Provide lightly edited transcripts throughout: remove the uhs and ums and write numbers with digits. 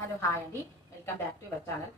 Hello hi అండి, welcome back to our channel.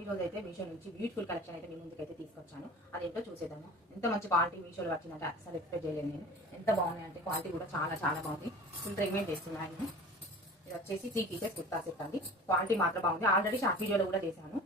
ఈ రోజు అయితే మీషో నుంచి బ్యూటిఫుల్ కలెక్షన్ అయితే మీ ముందుకైతే తీసుకొచ్చాను. అదేంటో చూసేద్దాము. ఎంత మంచి క్వాలిటీ మీషోలో వచ్చిందంటే అసలు ఎక్స్పెక్ట్ చేయలేదు నేను. ఎంత బాగున్నాయి అంటే క్వాలిటీ కూడా చాలా చాలా బాగుంది. ఫుల్ రికమెండ్ చేస్తున్నాను. ఇది వచ్చేసి 3 పీసెస్ కుర్తా సెట్ అండి. క్వాలిటీ మాత్రం బాగుంది. ఆల్రెడీ షార్ట్ వీడియోలో కూడా చేశాను.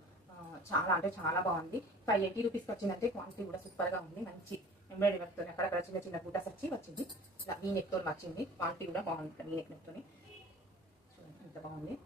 చాలా అంటే చాలా బాగుంది. 580 రూపీస్కి వచ్చిందంటే క్వాలిటీ కూడా సూపర్గా ఉంది. మంచి ఎంబ్రాయిడరీ వర్క్తో అక్కడక్కడ చిన్న చిన్న బూటాస్ వచ్చి వచ్చింది. ఇలా ఈ నెక్తో వచ్చింది. క్వాలిటీ కూడా బాగుంది. ఈ నెక్తో చూడండి ఎంత బాగుంది.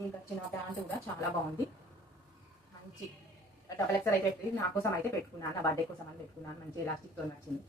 దీనికి వచ్చిన ప్యాంట్ కూడా చాలా బాగుంది. మంచి డబల్ ఎక్సెల్ అయితే పెట్టి నా కోసం అయితే పెట్టుకున్నాను. నా బర్త్డే కోసం అని పెట్టుకున్నాను. మంచి ఎలాస్టిక్తో వచ్చింది.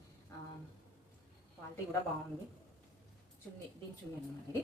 క్వాలిటీ కూడా బాగుంది. దీని చున్నీ అన్నమాట. ఇది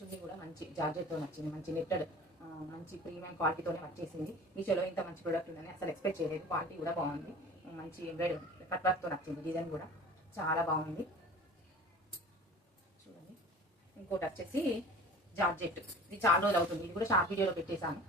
చున్నీ కూడా మంచి జార్జెట్తో వచ్చింది. మంచి నెట్టెడ్ మంచి ప్రీమియం క్వాలిటీతోనే వచ్చేసింది. మీషోలో ఇంత మంచి ప్రోడక్ట్ ఉందని అసలు ఎక్స్పెక్ట్ చేయలేదు. క్వాలిటీ కూడా బాగుంది. మంచి ఎంబ్రాయిడరీ కట్ వర్క్తో వచ్చింది. డిజైన్ కూడా చాలా బాగుంది. చూడండి. ఇంకోటి వచ్చేసి జార్జెట్. ఇది చాలా రోజులు అవుతుంది. ఇది కూడా షార్ట్ వీడియోలో పెట్టేశాను.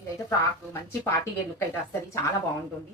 ఇదైతే ఫ్రాక్ మంచి పార్టీ వేర్ లుక్ అయితే వస్తుంది. చాలా బాగుంటుంది.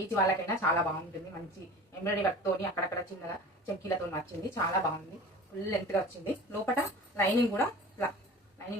ఏజ్ వాళ్ళకైనా చాలా బాగుంటుంది. మంచి ఎంబ్రాయిడరీ వర్క్ తోని అక్కడక్కడ చిన్నగా చెంకీలతో వచ్చింది. చాలా బాగుంది. ఫుల్ లెంత్ గా వచ్చింది. లోపల లైనింగ్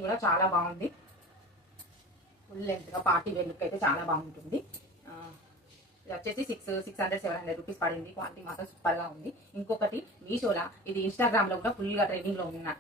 కూడా చాలా బాగుంది. ఫుల్ లెంత్ గా పార్టీ వేర్ లుక్ అయితే చాలా బాగుంటుంది. ఇది వచ్చేసి 600-700 రూపీస్ పడింది. క్వాలిటీ మాత్రం సూపర్ గా ఉంది. ఇంకొకటి మీషోలా, ఇది ఇన్స్టాగ్రామ్ లో కూడా ఫుల్ గా ట్రెండింగ్ లో ఉన్న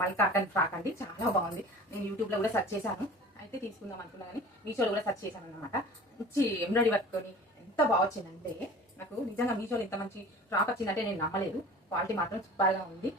మల్ కాటన్ ఫ్రాక్ అండి. చాలా బాగుంది. నేను యూట్యూబ్ లో కూడా సెర్చ్ చేశాను. అయితే తీసుకుందాం అనుకున్నా కానీ మీషోలో కూడా సెర్చ్ చేశాను అనమాట. మంచి ఎంబ్రాయిడరీ వర్క్ తోని ఎంత బాగా వచ్చిందంటే నాకు నిజంగా మీషోలో ఇంత మంచి ఫ్రాక్ వచ్చిందంటే నేను నమ్మలేదు. క్వాలిటీ మాత్రం సూపర్ గా ఉంది.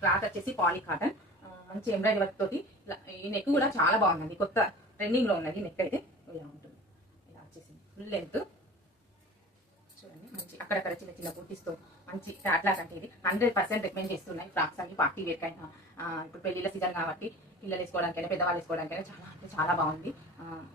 క్లాత్ వచ్చేసి పాలీ కాటన్. మంచి ఎంబ్రాయిడరీ వర్క్ తోటి ఈ నెక్ కూడా చాలా బాగుందండి. కొత్త ట్రెండింగ్ లో ఉన్నది నెక్ అయితే ఇలా ఉంటుంది. ఫుల్ లెంత్ చూడండి. మంచి అక్కడక్కడ చిన్న చిన్న బూటీస్తో మంచి క్యాట్లాగ్ అంటే ఇది 100% రికమెండ్ చేస్తున్నాయి. ఫ్రాక్స్ అన్ని పార్టీ వేర్కైనా ఇప్పుడు పెళ్లిళ్ళ సీజన్ కాబట్టి పిల్లలు వేసుకోవడానికైనా పెద్దవాళ్ళు వేసుకోవడానికైనా చాలా అంటే చాలా బాగుంది.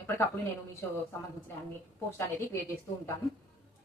ఎప్పటికప్పుడు నేను మీషో సంబంధించిన అన్ని పోస్ట్ అనేది క్రియేట్ చేస్తూ ఉంటాను.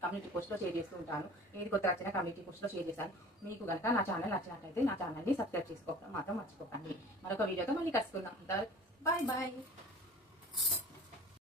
కమ్యూనిటీ పోస్ట్లో షేర్ చేస్తూ ఉంటాను. ఏది కొత్త వచ్చినా కమ్యూనిటీ పోస్ట్లో షేర్ చేశాను. మీకు కనుక నా ఛానల్ నచ్చినట్లయితే నా ఛానల్ని సబ్స్క్రైబ్ చేసుకోవడం మాత్రం మర్చిపోకండి. మరొక వీడియోతో మళ్ళీ